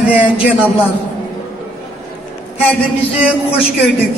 Cənablar ve cenablar, her birinizi hoş gördük.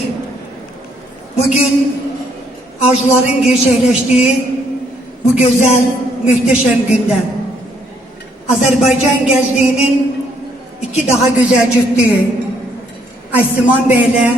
Bugün arzuların gerçekleştiği bu güzel, muhteşem günde Azerbaycan gençliğinin iki daha güzel cütlüğü Aysiman Bey ile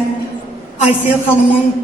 Aysel Hanım'ın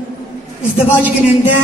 izdivaç gününde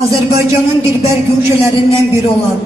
Azerbaycan'ın dilber gülçelerinden biri olan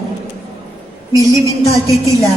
milli mentalitetiyle,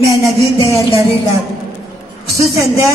manevi değerleriyle, xüsusən də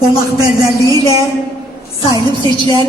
qonaqpərvərliyiyle sayılıp seçilen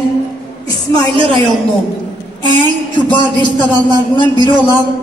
İsmaili rayonunun en kübar restoranlarından biri olan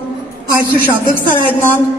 Aysu Şadlık Sarayı'ndan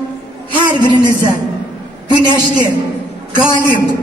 her birinize güneşli, galip,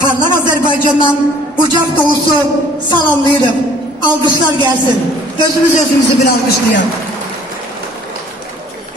parlak Azerbaycan'dan kucak dolusu salamlayırım. Alkışlar gelsin. Özümüzü bir alkışlayalım.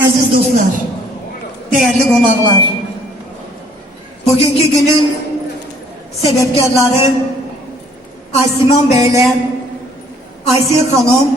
Aziz dostlar, değerli konaklar, bugünkü günün sebepkarları Aysiman Bey ile Aysel Hanım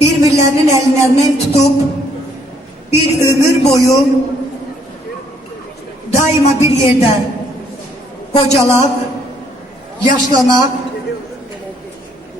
birbirlerinin ellerinden tutup bir ömür boyu daima bir yerde kocalar, yaşlanak,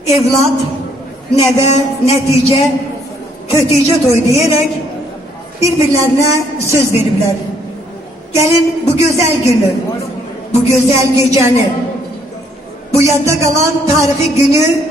evlat, neve, netice, kötüce toy diyerek birbirlerine söz verirler. Gelin bu güzel günü, bu güzel geceni, bu yadda kalan tarihi günü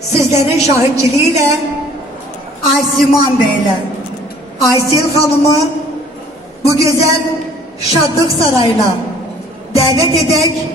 sizlerin şahitçiliğiyle Aysiman Bey'le Aysel Hanım'ı bu güzel Şadlık Sarayı'na davet edek,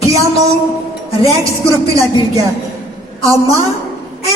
piyano, reks grubuyla birge. Ama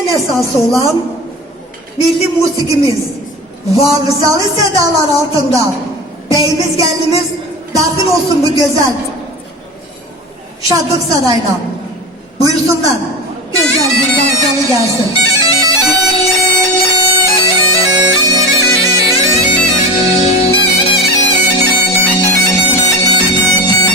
en esası olan milli musikimiz, vargısalı sedalar altında beyimiz gelinimiz dahil olsun bu güzel Şadlık Sarayı'na. Buyursunlar, güzel bir vargısalı gelsin.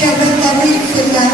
Şerbetlerini yükseler.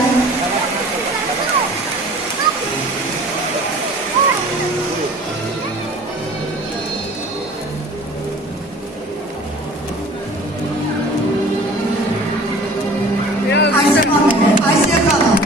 Aysel Hanım,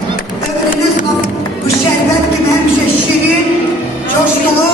ömrünüz bu şerbet gibi hemşe şirin, coşkulu,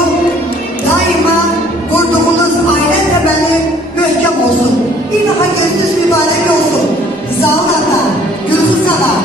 daima kurduğunuz aile temeli mühkem olsun. Bir daha gözünüz mübarek olsun. Zağlata, Gülsü sana.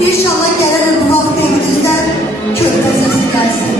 İnşallah gelelim bu vakti evinizden körpe sesi gelsin.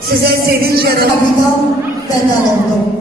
Size sevinç yaratabilen benden oldum.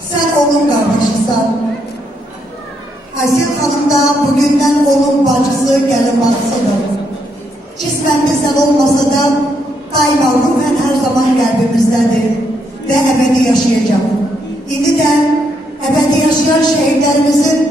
Sen onun kardeşisin. Aysel Hanım da bugünden onun bacısı, gelin bacısıdır. Cismen bizden olmasa da daima ruhen her zaman kalbimizdedir ve ebedi yaşayacak. Şimdi de ebedi yaşayan şehitlerimizin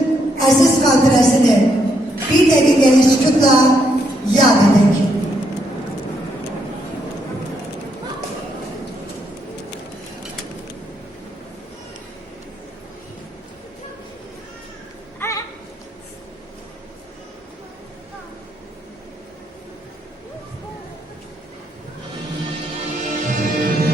aziz kadiresini bir de bir geniş sükutla yad edek.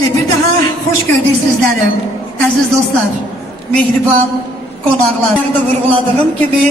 Bəli, bir daha hoş gördük sizləri, əziz dostlar, mehriban qonaqlar. Burada vurguladığım gibi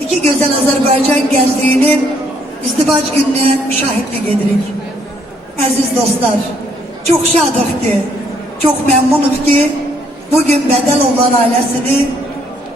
iki gözəl Azərbaycan gəncliyinin izdivac gününe şahitlik edirik. Əziz dostlar, çok şadıq ki, çok memnunuz ki, bugün Bədəlovlar ailesini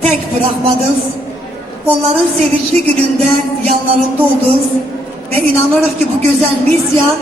tek bırakmadınız. Onların sevinçli gününde yanlarında oldunuz ve inanırıq ki bu güzel misya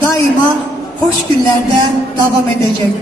daima hoş günlerde devam edecek.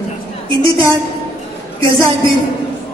Şimdi de güzel bir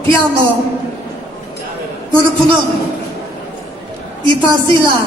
piyano grubunun ifasıyla,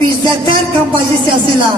bir zəfər kompozisyasıyla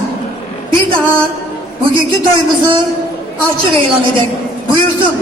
bir daha bugünkü toyumuzu açık elan edek. Buyursun.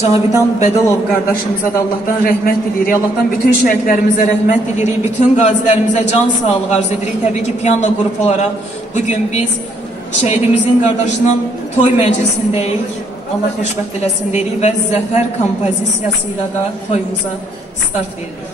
Cavidan Bədəlov qardaşımıza da Allahdan rəhmət diləyirik. Allahdan bütün şəhidlərimizə rəhmət diləyirik. Bütün qazilərimizə can sağlığı arzu edirik. Təbii ki, piano qrupu olaraq bugün biz şəhidimizin qardaşının toy məclisindəyik. Allah xoşbəxt eləsin deyirik və zəfər kompozisiyasıyla da toyumuza start veririk.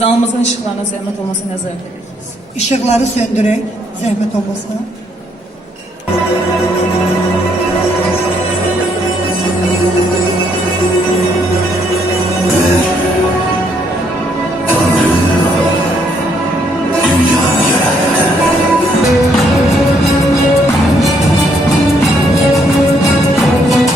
Zalımızın işıqlarına zəhmət olmasa nəzarət edirik. Işıkları söndürek, zahmet olmasa.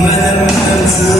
Mənəm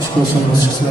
İş konuşulması çıksın.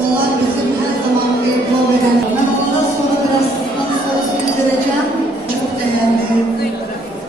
Onlar bizim her zaman bir problem. Ben ondan sonra biraz nasıl söz vereceğim. Çok değerli.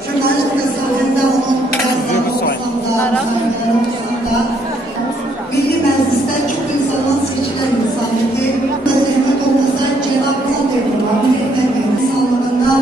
Jurnalistik mesafende onun biraz daha olsam da Milli Meclis'te çok insandan seçilen insan ki Zehmet olmasa Cenab-ı Hak yapıyorlar. Milli insanlığında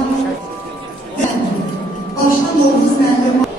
başta Novruz Müəllim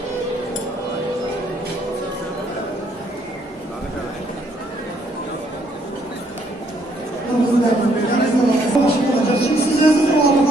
Şimdi siz özür dilerim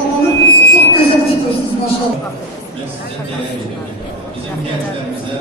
çok güzel tutuyorsunuz maşallah. Ve sizin değer veriyorum. Bizim gençlerimize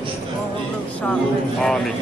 hoşgörülü, Amin.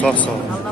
Çok sağ olun. ama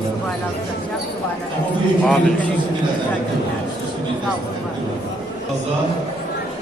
Amin. Kaza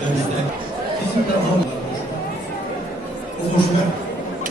dönüşler. Bizim de o hoşgörü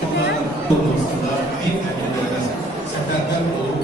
onların olmasında bir ülkemiz seferber olup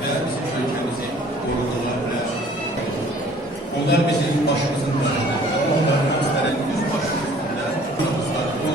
ve bizim ülkemizi korumalarla onlar bizim başımızın üzerinde. Onların gösteren yüz başımızın üzerinde.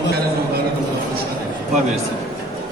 Onların hoşgörü versin.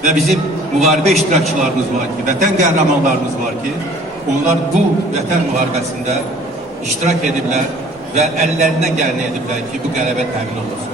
Ve bizim müharibə iştirakçılarımız var ki, vətən qəhrəmanlarımız var ki, onlar bu vətən müharibəsində iştirak ediblər və əllərinə gəlin ediblər ki, bu qələbə təmin olunsun.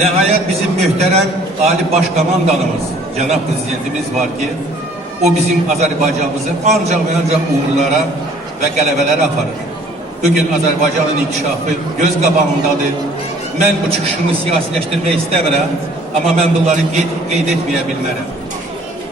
Nəhayət bizim möhtərəm Ali Başkomandanımız, Cənab Prezidentimiz var ki, o bizim Azərbaycanımızı ancaq və ancaq uğurlara və qələbələrə aparır. Bugün Azərbaycanın inkişafı göz qabağındadır. Mən bu çıxışımı siyasiləşdirmək istəmirəm, amma mən bunları qeyd etməyə bilmərəm.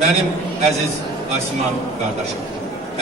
Mənim əziz Asiman qardaşım,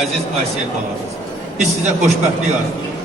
əziz Aysel balamız, biz sizə xoşbəxtlik arzulayırıq.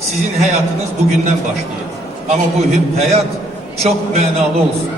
Sizin həyatınız bugündən başlayır. Amma bu həyat çox mənalı olsun.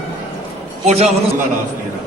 Ocağınızla arzulayıram.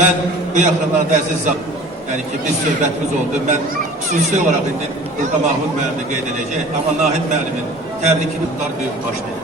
Mən bu yaxınlarda əziz zat, yəni ki, biz söhbətimiz oldu. Mən xüsusi olaraq indi burada Mahmud müəllimdə qeyd edəcək, amma Nahid müəllimin təbriki nüqtar böyük başlayır.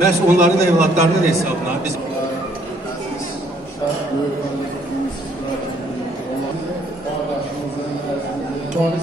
Məhz onların evladlarının hesabına biz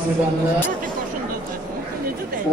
Sevenler,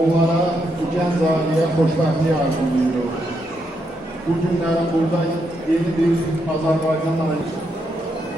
onlara bu genç aileye xoşbəxtlik arzuluyoruz. Bu günlerin burada yeni bir Azerbaycan'la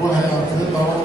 bu hayatı devam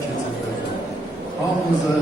keçirdik. Hamımızı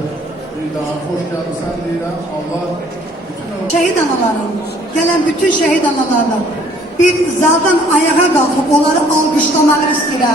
bir daha hoş gelmişsen deyirəm. Allah bütün Şehit analarım, gelen bütün şehit analarım bir zaldan ayağa kalkıp onları alkışlamak istedim.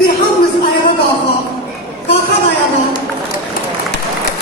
Bir hamımız ayağa kalkıp, kalkan ayağa,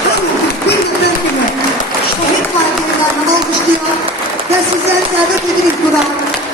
hamımız bir nefes gibi şehit partilerini alkışlıyor ve sizler servet ediniz buna,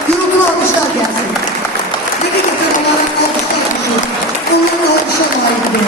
yorumlu alkışlar gelsin. Ne kadar olarak alkışlar yapmışız, onların alkışlar layıkdır.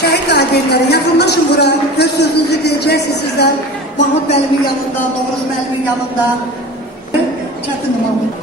Şehit aileleri yakınlaşın buraya. Göz sözünüzü diyeceksiniz sizler. Mahmut Müəllimin yanında, Novruz Müəllimin yanında. Çətin Mahmut.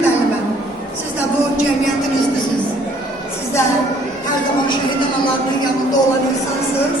Müəlliməm, siz de bu cəmiyyətin üzvüsünüz. Siz de her zaman şehit analarının yanında olan insansınız.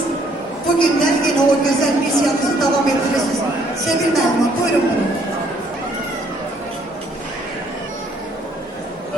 Bugün de yine o güzel misyonumuzu devam ettirirsiniz. Sevgili müəlliməm, buyurun bunu.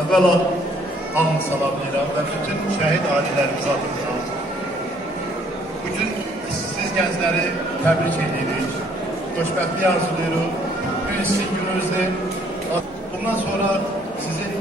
Evvela hamını salamlayıram və bütün şəhid ailələrimiz adından. Bugün siz gəncləri təbrik edirik. Xoşbəxtlik arzulayırıq. Bugün sizin gününüzdür. Bundan sonra sizin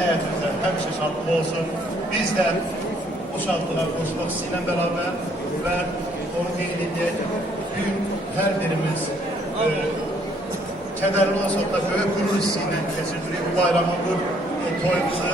həyətinizdə həmişə şadlıq olsun. Biz də o şadlığa qoşulaq sizinlə bərabər və onu qeyd edək. Bugün hər birimiz kədərli olsa da böyük qürur hissi ilə keçirdirik bu bayramı, bu toyumuzu.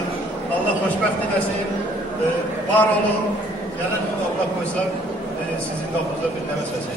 Allah xoşbəxt edəsin, var olun, gələn Allah qoysa sizin qapınızda bir nəvə səsi.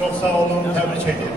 Çox sağ olun, təbrik edirəm.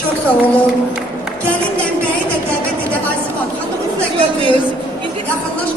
Çok sağ olun. Gelinle beyi de davet edip Asiman hanımızı da götürüyoruz. Yakınlaş.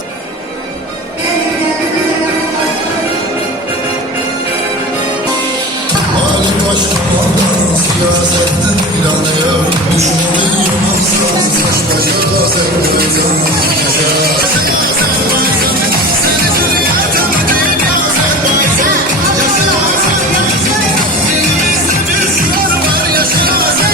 Siyasetten planlıyor, düşmanı yılmazsan, saçma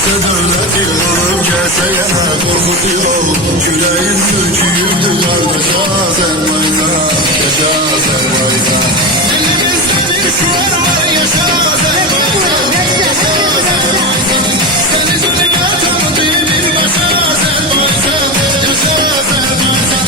Gelse devlet yığılıp gelse yana korkutuyor. Küreğin mülküydü kardeş Azerbaycan. Yaşa Azerbaycan. Elimizde bir şuar var yaşa Azerbaycan. Yaşa Azerbaycan. Seni zulüme tanıdı bir başa Azerbaycan. Yaşa Azerbaycan.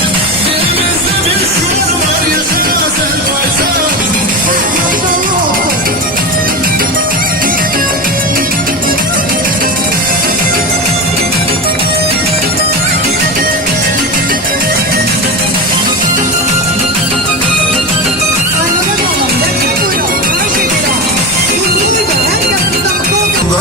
Elimizde bir şuar var yaşa Azerbaycan.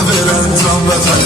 Veren can vatan.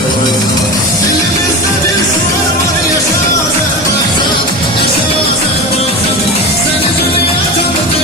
Dilimizde bir şuar var yaşa Azerbaycan. Yaşa Azerbaycan. Seni dünya tanıdı.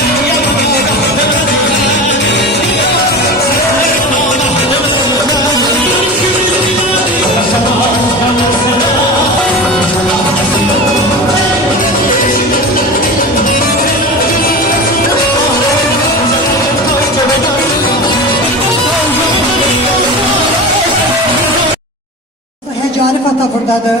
Hecari Fata buradadır.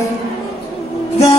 Ve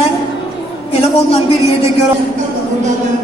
elə onunla bir yerde görən da buradadır.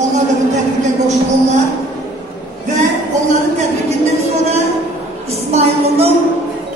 Onlar da bu təbrikə qoşulurlar. Ve onların təbrikindən sonra İsmail'in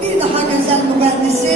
bir daha güzel müğennisi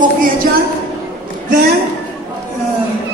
okuyacak ve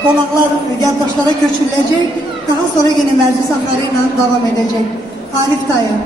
qonaqlar yaddaşlara köçürülecek. Daha sonra yine məclis axarı ilə devam edecek. Arif dayı,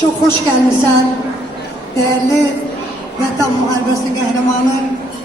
çok hoş gelmişsən. Değerli Vətən Müharibesi qəhrəmanı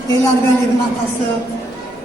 Elal Vəliyevin atası.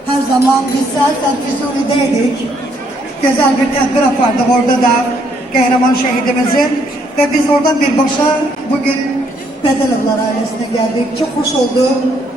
Her zaman biz zaten Füzuli'deydik. Güzel bir tedbir yapardık orada da qəhrəman şehidimizin. Ve biz oradan birbaşa bugün Bedelovlar ailesine geldik. Çok hoş oldu.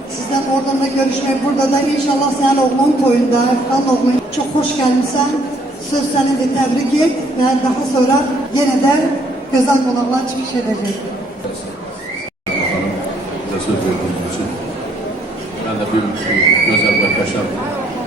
Sizden oradan da görüşmek. Burada da inşallah senin oğlun toyunda, Erkan oğlun. Çok hoş gelmişsen. Söz seni de tebrik et. Ve daha sonra yine de güzel konaklar çıkış edecek. Söz verdiğiniz için ben de bir güzel ve yaşam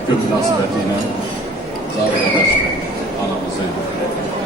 gün münasebetiyle Zaviyeler anamızı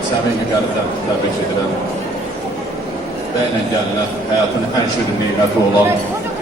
səmimi qəlbdən təbrik edirəm. Bəylə gəlinə həyatın ən şirin niməti olan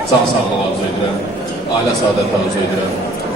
can sağlığı arzu edirəm. Ailə saadət arzu edirəm.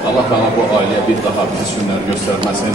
Allah bana bu ailəyə bir daha pis günlər göstərməsin.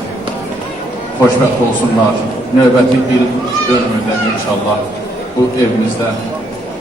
Xoşbəxt olsunlar. Növbəti il dönümündə inşallah bu evimizdə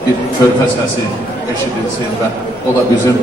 bir körpə səsi eşidilsin və o da bizim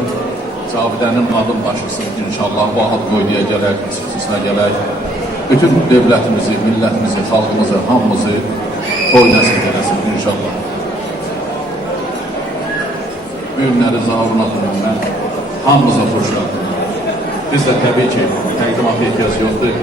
Cavidənin adım başısın inşallah. Vaxat qoyduya gələk, sizinə gələk. Bütün devlətimizi, millətimizi, xalqımızı, hamımızı boy nəsib eləsin inşallah. Mühümləri zavruna durun mən, hamımıza xoşladım. Biz də təbii ki, təqdimata ehtiyac yoxdur.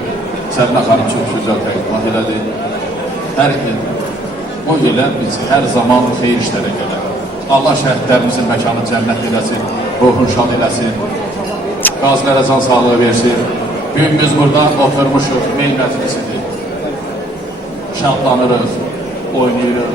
Səbinə xanım çox güzel təqdimat elədi. Hər il, o ilə biz hər zaman xeyir işlərə gələk. Allah şəhidlərimizin məkanı cənnət eləsin, ruhun şad eləsin, qazilərə can sağlığı versin. Bugün biz burada oturmuşuq, meyl məclisidir. Şadlanırıq, oynayırıq.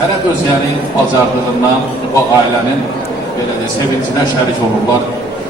Hərə öz yəni bacardığından bu ailənin belə də sevincinə şərik olurlar.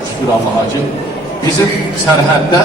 Şükür Allaha ki, bizim sərhəddə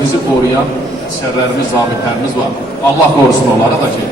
bizi qoruyan əsgərlərimiz, zabitlərimiz var. Allah qorusun onlara da ki,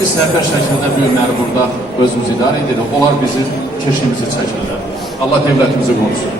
biz sərbəst şəkildə bu günləri burada özümüz idarə edirik. Onlar bizim keşimizi çəkirlər. Allah devlətimizi qorusun,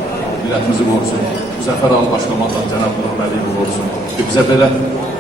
millətimizi qorusun. Müzəffər Ali Başqamandan Cənab Nurm Əliyev qorusun. Bizə belə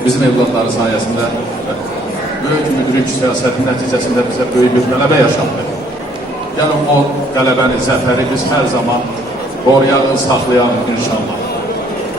bizim evladları sayəsində böyük müdrik siyasətin nəticəsində bizə böyük bir qələbə yaşandı. Gəlin o qələbəni, zəfəri biz hər zaman qoruyalım, saxlayalım inşallah.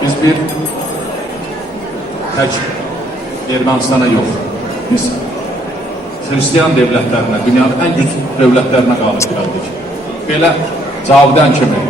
Biz bir tək Ermənistana yox, biz Hristiyan devlətlərinə, dünyanın ən güclü dövlətlərinə qalib gəldik. Belə Cavidan kimi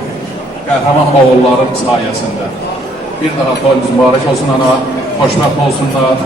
qəhrəman oğulların sayəsində bir daha toyumuz mübarək olsun ana, xoşbəxt olsunlar,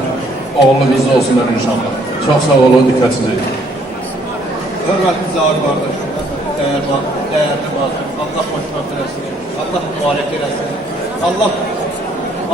oğullu bizdə olsunlar inşallah. Çox sağ olun, diqqətsiz edin. Hörmətli Zavir qardaşımlar, dəyərli bazım, Allah xoşbəxt eləsin, Allah mübarək eləsin,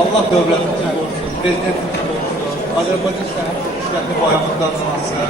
Allah dövlətimizi qorusun, prezidentimizi qorusun, Azərbaycan işlərini bayramından olmasın,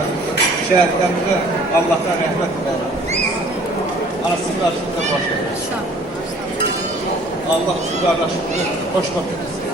şəhərlərimizə Allahdan rəhmət edəlim. Anasının qarşısında başlayalım. Allah şu qardaşımızı xoşbəxt eləsin.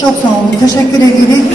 Çok sağ olun. Teşekkür ederim.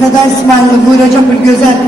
Feda İsmail'le buyuracak bir güzel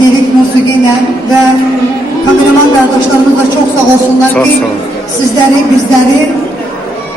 lirik musikiyle ve kameraman kardeşlerimiz de çok sağ olsunlar ki sizleri, bizleri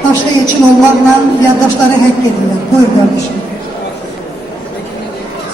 başka için olmakla yaddaşları hak ediyorlar. Buyur kardeşim.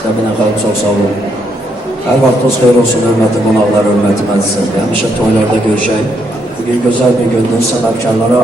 Səbinə xanım, çox sağ olun. Hər vaxtınız xeyir olsun, hörmətli qonaqlar, hörmətli məclislər. Həmişə toylarda görüşək. Bugün gözəl bir gündür, sənətkarlara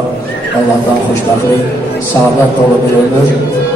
Allah'tan xoşbəxtlik, sağlıq dolu bir ömür,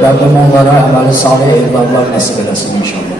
Rəbbim onlara əməli salih evladlar nəsib eləsin inşallah.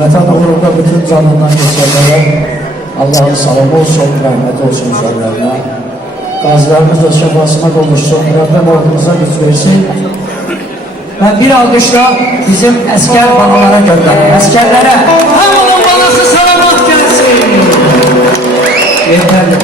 Vətən uğrunda bütün canından keçənlərə Allah'ın salamı olsun, rəhməti olsun üzərlərinə. Qazilərimiz öz şəfasına qovuşsun, Rəbbim ordumuza güc versin. Ve bir alkışla bizim asker balalara gönderin. Askerlere hamının balası salamat gelsin. Yeterli.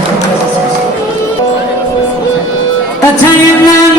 Eteğimden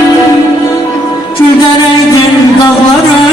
küldereydin dağlarım.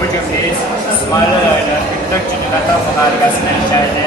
Bugün biz İsmail Röylə 44 günü Vətən müharibəsinin şəhidi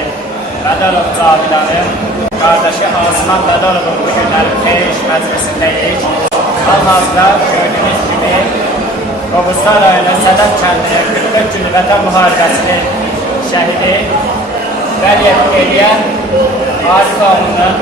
Bədəlov Cavidanın qardaşı Aslan Bədəlovun bu günlərin xeyir məclisindəyik. Hal-hazırda gördüyünüz kimi Qobustan rayonu Sədəf kəndi 44 günü Vətən müharibəsinin şəhidi Vəliyev Qeyliyə Arif oğlunun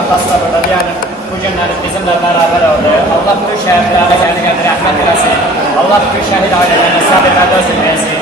atası da burada. Yəni bu günləri bizimlə bərabər oldu. Allah bu şəhidlərə gəldi rəhmət eləsin. Allah bütün şəhid ailələrinə səbir və dözüm versin.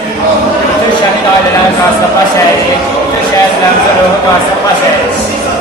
Bütün şəhid ailələrin qarşısında baş əydik. Bütün şəhidlərimizin ruhu qarşısında baş əydik.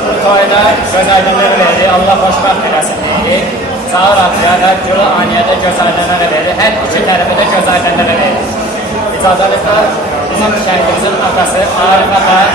Bu toyda göz aydınlığı verdi. Allah xoşbəxt eləsin deyil. Sağır Atıya və Gülü Aniyədə göz aydınlığı verdi. Hər iki tərəfə də göz aydınlığı verdi. İcazəliklə bizim şəhidimizin atası Arif Ağa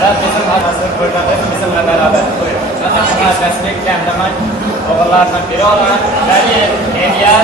və bizim atası buradadır, bizimlə bərabər. Buyurun. Vətən müharibəsinin qəhrəman oğullarından biri olan Vəliyev Qeyliyə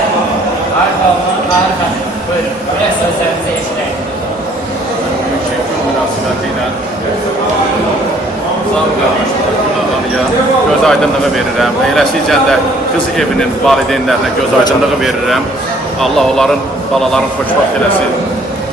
Arif oğlunun Arif Ağa. Buyurun. Buraya sözlərinizi eşitləyin. Yüksek gün münasibətilə Zavir qardaşlarına göz aydınlığı verirəm. Eləsicə də qız evinin valideynlərinə göz aydınlığı verirəm. Allah onların, balaların xoşbəxt eləsin.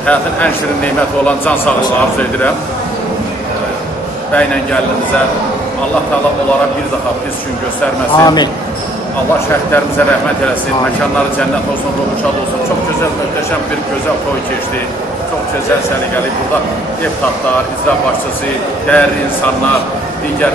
Həyatın ən şirin neyməti olan can sağlığı arzu edirəm. Bəylə gəlinizə Allah Teala onlara bir daha pis gün göstərməsin. Amin. Allah şəhidlərimizə rəhmət eləsin. Məkanları cənnət olsun, ruhu şad olsun. Çox gözəl, möhtəşəm bir gözəl toy keçdi. Çox gözəl, səliqəli. Burada deputatlar, icra başçısı, dəyərli insanlar, digər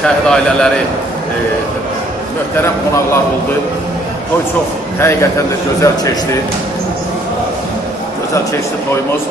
şəhid ailələri, möhtərəm qonaqlar oldu. Toy çox həqiqətən də gözəl keçdi. Gözəl keçdi toyumuz.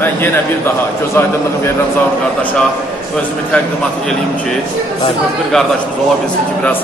Mən yenə bir daha göz aydınlığı verirəm Zavir qardaşa. Özümü təqdimat edeyim ki, bizim müxbir qardaşımız ola bilsin ki, biraz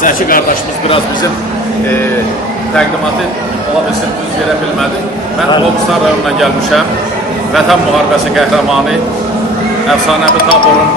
Zəki qardaşımız biraz bizim təqdimatı ola bilsin düz verə bilmədi. Mən Qobustan rayonuna gəlmişəm. Vətən müharibəsi qəhrəmanı, əfsanəvi taborun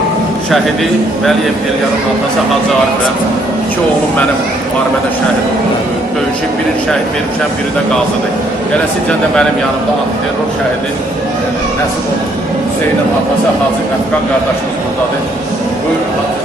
şəhidi Vəliyev Qeyliyanın atası Hacı Arifəm. İki oğlum mənim müharibədə şəhid oldu. Döyüşün birinci şəhid vermişəm, biri də qazıdır. Gələsincə də mənim yanımda antiterror şəhidi nəsib olub Hüseyin Hafizə Hacı Əfqan qardaşımız buradadır. Buyurun, Hacı.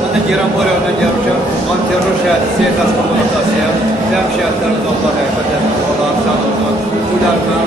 Ben de Geranboya'dan gelmişim. Antiterror şehidi Seyit Asmanlı Atası'ya. Hem şehitlerimiz Allah rahmet etsin. Allah sağ olsun. Ulardan,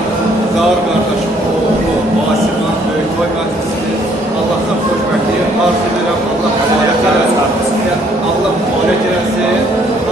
Zahar kardeşim, oğlu, Asım'dan, Böyükboy Meclisi'ni Allah'tan hoşbekliği arz ederim. Allah mübarek eylesin. Allah mübarek eylesin.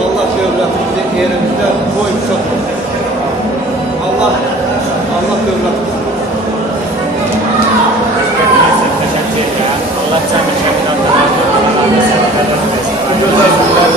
Allah devletimizi elimizde koyup satın. Allah devletimizi. Teşekkür ederim. Allah cəmi şəhidlərdən Gözəl günlər,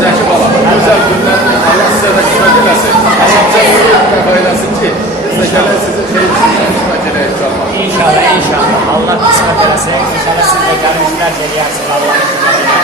Zəki bala, gözəl günlər Allah sizə də qismət eləsin. Allah cəmiyyət eləsin ki, biz də gələk sizin xeyrinizdən qismət eləyə inşallah. İnşallah, inşallah. Allah qismət eləsin. İnşallah siz də gəlmişlər eləyərsiniz Allah'ın hizmətinə.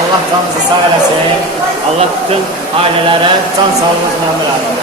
Allah canınızı sağ eləsin. Allah bütün ailələrə can sağlığınız məmur alır.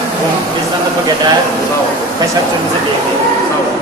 Bizdən də bu qədər. Təşəkkürümüzü deyirik. Sağ olun.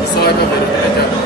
Müsahibə verin, gəlin.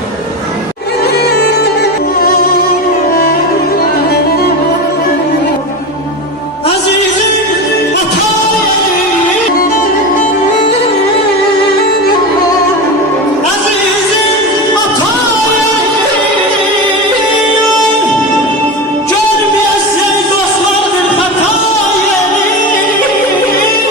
Görmeyesey dostlardır hatayı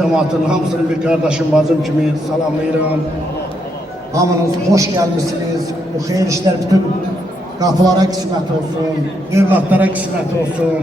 cemaatinin hamısını bir kardeşim, bacım kimi salamlayıram. Hamınız hoş gelmişsiniz. Bu hayır işler bütün kapılara kısmet olsun, evlatlara kısmet olsun.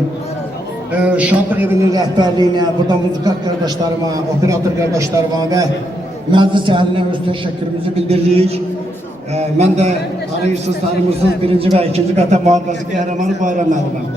Şadlık evinin rəhbərliyinə, burada muzikant kardeşlerime, operator kardeşlerime ve məclis əhlinə öz təşəkkürümüzü bildiririk. Mən də tanıyırsınız, birinci ve ikinci qata mühafizəsi qəhrəmanı Bayram müəlliməm.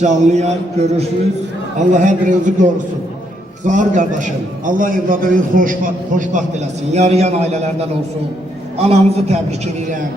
Canlıyar, görürsünüz. Allah hər birinizi qorusun. Zahir kardeşim, Allah evladını xoşbaxt eləsin, yarayan ailələrdən olsun. Anamızı təbrik edirəm.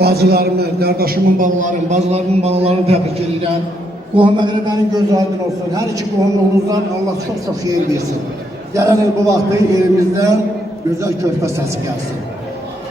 Bacılarımı, kardeşimin balalarını, bacılarımın balalarını təbrik edirəm. Qohum əqrəbənin göz aydın olsun. Hər iki qohumluğunuzdan Allah çox xeyir versin. Gələn il bu vaxtı elimizdən gözəl körpə səsi gəlsin.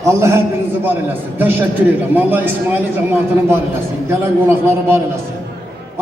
Allah hər birinizi var eləsin. Təşəkkür edirəm. Allah İsmaili cəmaatını var eləsin. Gələn qonaqları var eləsin.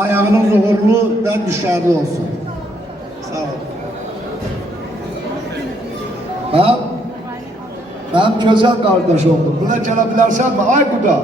Ayağınız uğurlu və düşərli olsun. Sağ olun. Ben güzel kardeş oldum. Buna gelebilirsen mi? Ay bu da.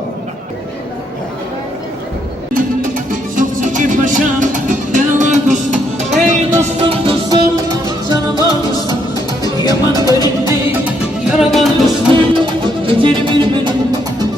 Çok çekip başım, yaralar dostum. Ey dostum dostum, canavar dostum. Yaman derindi, yaralar dostum. Getir bir bölüm,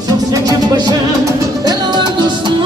çok çekip başım, yaralar dostum.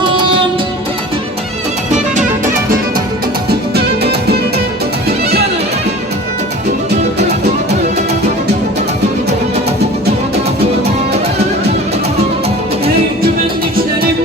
Ey güvendiklerim,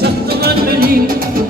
sattılar beni.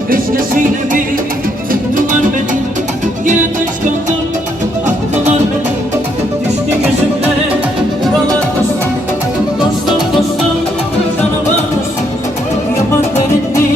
Özgesiyle bir tuttular beni. Yine de çıkandım, attılar beni. Düştü gözümlere buralar dostum. Dostum dostum, canavar dostum. Yaman derindi,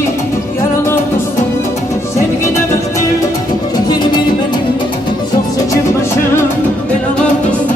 yaralar dostum. Sevgi demektir, getir bir benim. Çok seçim başım, belalar dostum.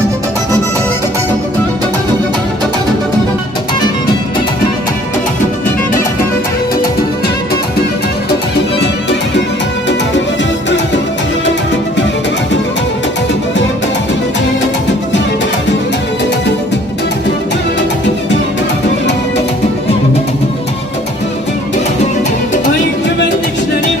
Ay güvendiklerim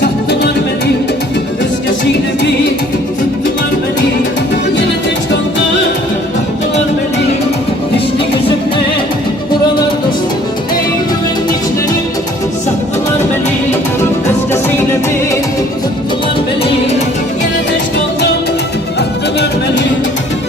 sattılar beni. Özgesiyle bir tuttular beni. Yine geç kaldım, attılar beni. Düştü gözümle buralar dostum. Ey güvendiklerim sattılar beni. Özgesiyle bir tuttular beni. Yine geç kaldım, attılar beni.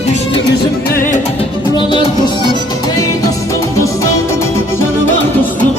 Düştü gözümle buralar dostum. Ey dostum dostum, canavar dostum.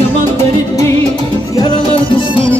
Yaman derindi, yaralar dostum.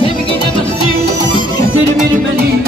Sevgine baktım, getir beni.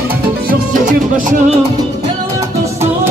Çok çekim başım, yaralar dostum.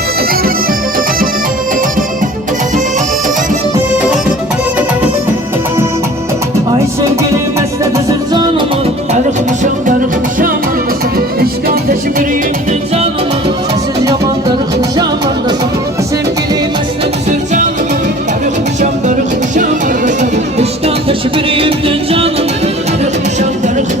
Ay sevgili mesleğidir canımın. Darıkmışam andasın. İşkan teşbiriyimdir canımın. Sessiz yaman darıkmışam andasın. Sevgili mesleğidir canımın. Darıkmışam andasın. İşkan teşbiriyimdir canımın. Darıkmışam andasın.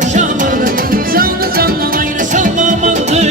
Canlı canlı ayrı salmamandır.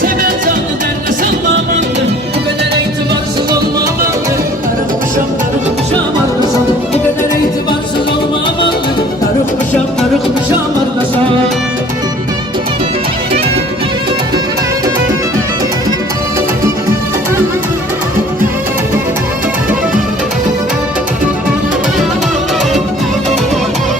Seven canlı derde salmamandır. Bu kadar itibarsız olmamandır. Darıkmışam andasın. Bu kadar itibarsız olmamandır. Darıkmışam andasın.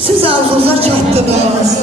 Siz arzunuza çattınız.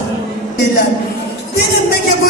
Dedim peki bu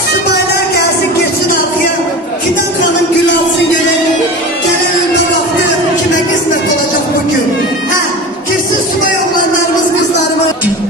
subaylar gelsin geçsin arkaya. Fidan Hanım gül alsın gelin. Gelin önüne baktı kime kısmet olacak bugün. Ha, kesin subay oğlanlarımız kızlarımız.